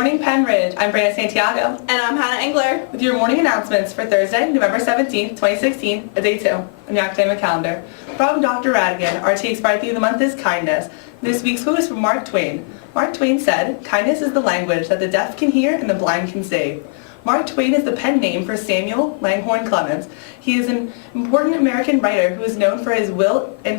morning, Pennridge. I'm Brandon Santiago. And I'm Hannah Engler. With your morning announcements for Thursday, November 17th, 2016, a day 2 on the academic calendar. From Dr. Radigan, our T-Inspired theme of the month is kindness. This week's quote is from Mark Twain. Mark Twain said, "Kindness is the language that the deaf can hear and the blind can save." Mark Twain is the pen name for Samuel Langhorne Clemens. He is an important American writer who is known for his wit and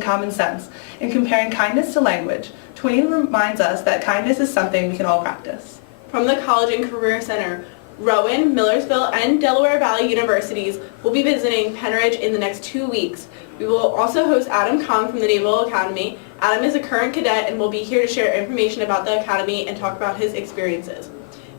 common sense. In comparing kindness to language, Twain reminds us that kindness is something we can all practice. From the College and Career Center, Rowan, Millersville, and Delaware Valley Universities will be visiting Pennridge in the next 2 weeks. We will also host Adam Kong from the Naval Academy. Adam is a current cadet and will be here to share information about the Academy and talk about his experiences.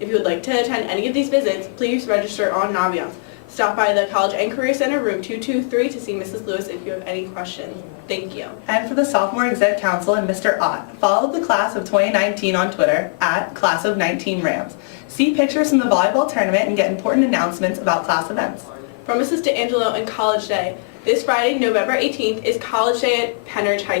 If you would like to attend any of these visits, please register on Naviance. Stop by the College and Career Center, room 223, to see Mrs. Lewis if you have any questions. Thank you. And for the Sophomore Exec Council and Mr. Ott, follow the class of 2019 on Twitter at Class of 19 Rams. See pictures from the volleyball tournament and get important announcements about class events. From Mrs. DeAngelo and College Day, this Friday, November 18th, is College Day at Pennridge High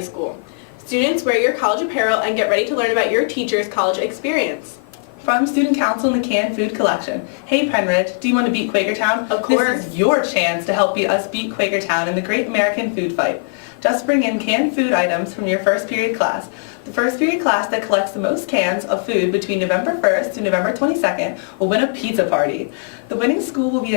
School. Students, wear your college apparel and get ready to learn about your teacher's college experience. From Student Council and the Canned Food Collection. Hey Pennridge, do you want to beat Quakertown? Of course. This is your chance to help us beat Quakertown in the Great American Food Fight. Just bring in canned food items from your first period class. The first period class that collects the most cans of food between November 1st to November 22nd will win a pizza party. The winning school will be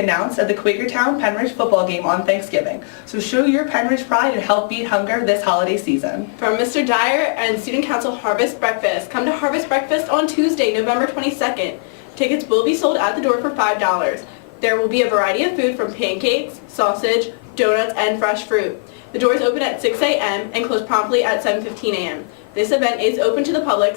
announced at the Quakertown Pennridge football game on Thanksgiving. So show your Pennridge pride and help beat hunger this holiday season. From Mr. Dyer and Student Council Harvest Breakfast, come to Harvest Breakfast on Tuesday, November 22nd. Tickets will be sold at the door for $5. There will be a variety of food from pancakes, sausage, donuts, and fresh fruit. The doors open at 6 a.m. and close promptly at 7:15 a.m. This event is open to the public,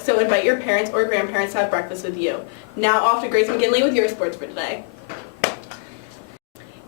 so invite your parents or grandparents to have breakfast with you. Now off to Grace McGinley with your sports for today.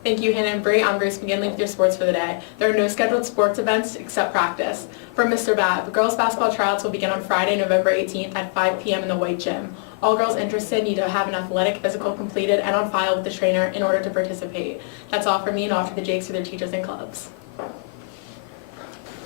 Thank you, Hannah and Bree. I'm Grace McGinley with your sports for the day. There are no scheduled sports events except practice. For Mr. Babb, girls basketball tryouts will begin on Friday, November 18th at 5 p.m. in the White Gym. All girls interested need to have an athletic physical completed and on file with the trainer in order to participate. That's all from me, and off to the Jakes for their teachers and clubs.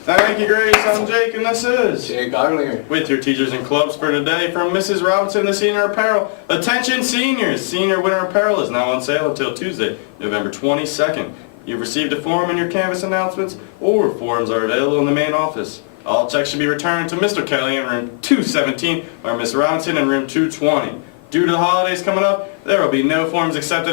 Thank you, Grace. I'm Jake, and this is Jake Arlinger. With your teachers and clubs for today from Mrs. Robinson, the senior apparel. Attention seniors! Senior winter apparel is now on sale until Tuesday, November 22nd. You've received a form in your Canvas announcements, or forms are available in the main office. All checks should be returned to Mr. Kelly in room 217 or Miss Robinson in room 220. Due to the holidays coming up, there will be no forms accepted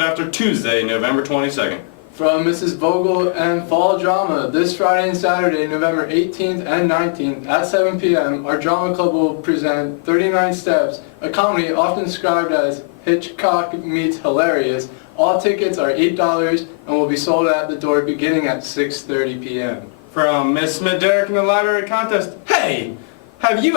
after Tuesday, November 22nd. From Mrs. Vogel and Fall Drama, this Friday and Saturday, November 18th and 19th at 7 p.m., our drama club will present 39 Steps, a comedy often described as Hitchcock meets hilarious. All tickets are $8 and will be sold at the door beginning at 6:30 p.m. From Miss Smith Derrick in the library contest. Hey, have you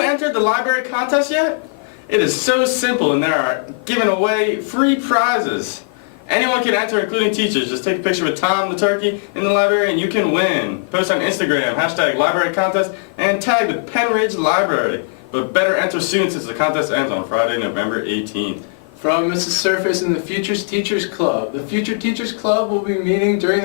entered the library contest yet? It is so simple, and there are giving away free prizes. Anyone can enter, including teachers. Just take a picture with Tom the turkey in the library and you can win. Post on Instagram, #library contest, and tag the Pennridge Library. But better enter soon since the contest ends on Friday, November 18th. From Mrs. Surface and the Futures Teachers Club. The Future Teachers Club will be meeting during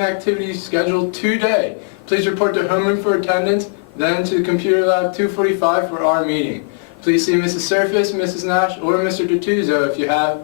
activities scheduled today. Please report to homeroom for attendance, then to Computer Lab 245 for our meeting. Please see Mrs. Surface, Mrs. Nash, or Mr. Dutuzzo if you have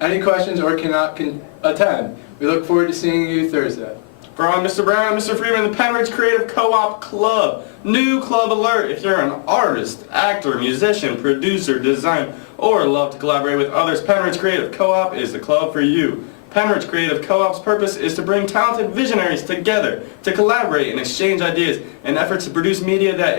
any questions or cannot attend. We look forward to seeing you Thursday. From Mr. Brown and Mr. Freeman, the Pennridge Creative Co-op Club. New club alert. If you're an artist, actor, musician, producer, designer, or love to collaborate with others, Pennridge Creative Co-op is the club for you. Pennridge Creative Co-op's purpose is to bring talented visionaries together to collaborate and exchange ideas in efforts to produce media that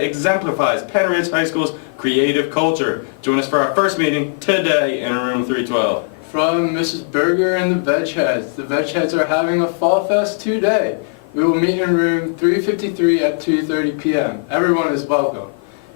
exemplifies Pennridge High School's creative culture. Join us for our first meeting today in room 312. From Mrs. Berger and the Veg Heads. The Veg Heads are having a Fall Fest today. We will meet in room 353 at 2:30 p.m. Everyone is welcome.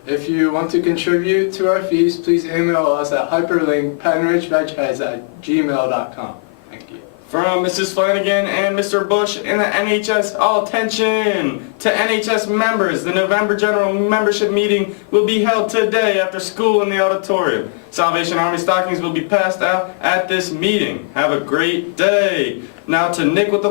If you want to contribute to our feast, please email us at hyperlinkpenridgevegeheads@gmail.com. Thank you. From Mrs. Flanagan and Mr. Bush in the NHS, all attention! To NHS members, the November General Membership Meeting will be held today after school in the auditorium. Salvation Army stockings will be passed out at this meeting. Have a great day. Now to Nick with the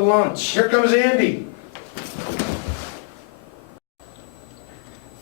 lunch. Here comes Andy.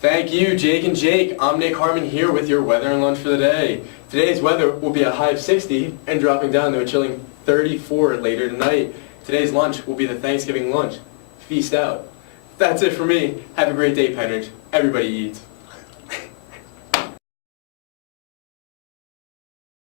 Thank you, Jake and Jake. I'm Nick Harmon here with your weather and lunch for the day. Today's weather will be a high of 60 and dropping down to a chilling 34 later tonight. Today's lunch will be the Thanksgiving lunch. Feast out. That's it for me. Have a great day, Pennridge. Everybody eats.